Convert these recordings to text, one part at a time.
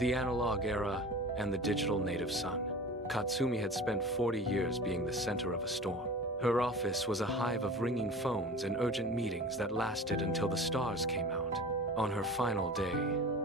The analog era and the digital native son. Katsumi had spent 40 years being the center of a storm. Her office was a hive of ringing phones and urgent meetings that lasted until the stars came out. On her final day,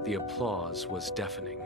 the applause was deafening,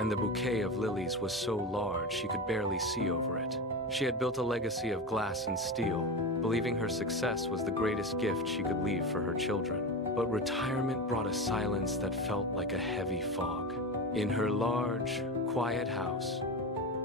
and the bouquet of lilies was so large she could barely see over it. She had built a legacy of glass and steel, believing her success was the greatest gift she could leave for her children. But retirement brought a silence that felt like a heavy fog. In her large, quiet house,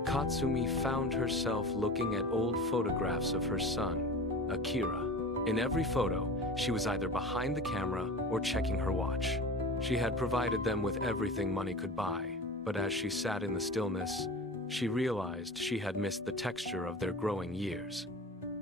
Katsumi found herself looking at old photographs of her son, Akira. In every photo, she was either behind the camera or checking her watch. She had provided them with everything money could buy, but as she sat in the stillness, she realized she had missed the texture of their growing years.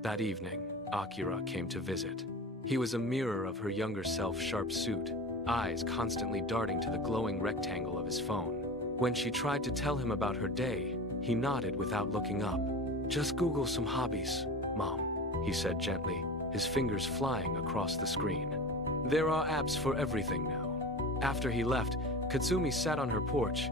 That evening, Akira came to visit. He was a mirror of her younger self's sharp suit, eyes constantly darting to the glowing rectangle of his phone. When she tried to tell him about her day, he nodded without looking up. "Just Google some hobbies, Mom," he said gently, his fingers flying across the screen. "There are apps for everything now." After he left, Katsumi sat on her porch,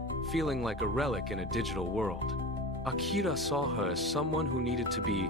feeling like a relic in a digital world. Akira saw her as someone who needed to be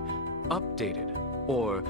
updated or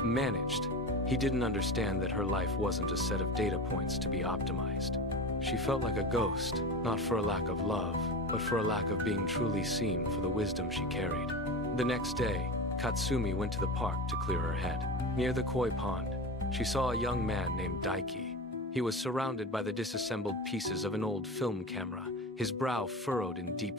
managed. He didn't understand that her life wasn't a set of data points to be optimized. She felt like a ghost, not for a lack of love, but for a lack of being truly seen for the wisdom she carried. The next day, Katsumi went to the park to clear her head. Near the koi pond, she saw a young man named Daiki. He was surrounded by the disassembled pieces of an old film camera, his brow furrowed in deep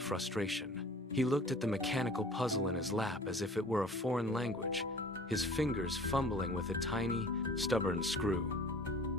frustration. He looked at the mechanical puzzle in his lap as if it were a foreign language, his fingers fumbling with a tiny, stubborn screw.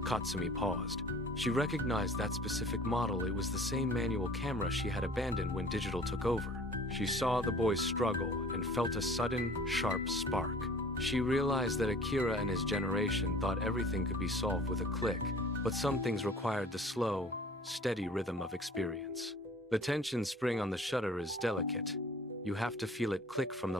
Katsumi paused. She recognized that specific model. It was the same manual camera she had abandoned when digital took over. She saw the boy struggle and felt a sudden, sharp spark. She realized that Akira and his generation thought everything could be solved with a click, but some things required the slow, steady rhythm of experience. The tension spring on the shutter is delicate. You have to feel it click from the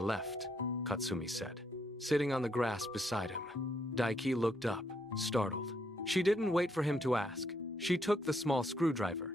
left, Katsumi said. Sitting on the grass beside him, Daiki looked up, startled. She didn't wait for him to ask. She took the small screwdriver.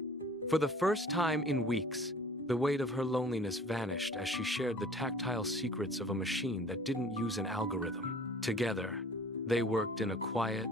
For the first time in weeks, the weight of her loneliness vanished as she shared the tactile secrets of a machine that didn't use an algorithm. Together, they worked in a quiet,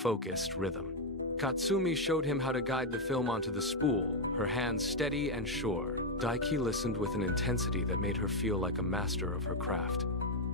focused rhythm. Katsumi showed him how to guide the film onto the spool, her hands steady and sure. Daiki listened with an intensity that made her feel like a master of her craft.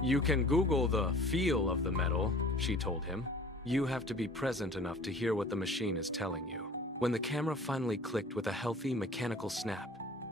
"You can Google the feel of the metal," she told him. "You have to be present enough to hear what the machine is telling you." When the camera finally clicked with a healthy, mechanical snap,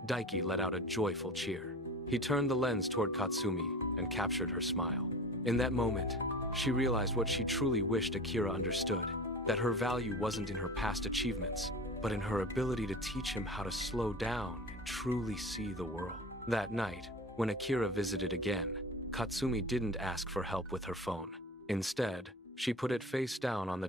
Daiki let out a joyful cheer. He turned the lens toward Katsumi and captured her smile. In that moment, she realized what she truly wished Akira understood, that her value wasn't in her past achievements, but in her ability to teach him how to slow down and truly see the world. That night, when Akira visited again, Katsumi didn't ask for help with her phone. Instead, she put it face down on the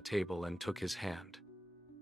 table and took his hand.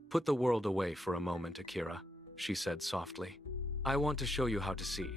"Put the world away for a moment, Akira," she said softly. "I want to show you how to see."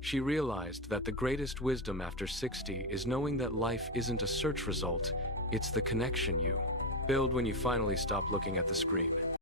She realized that the greatest wisdom after 60 is knowing that life isn't a search result, it's the connection you build when you finally stop looking at the screen.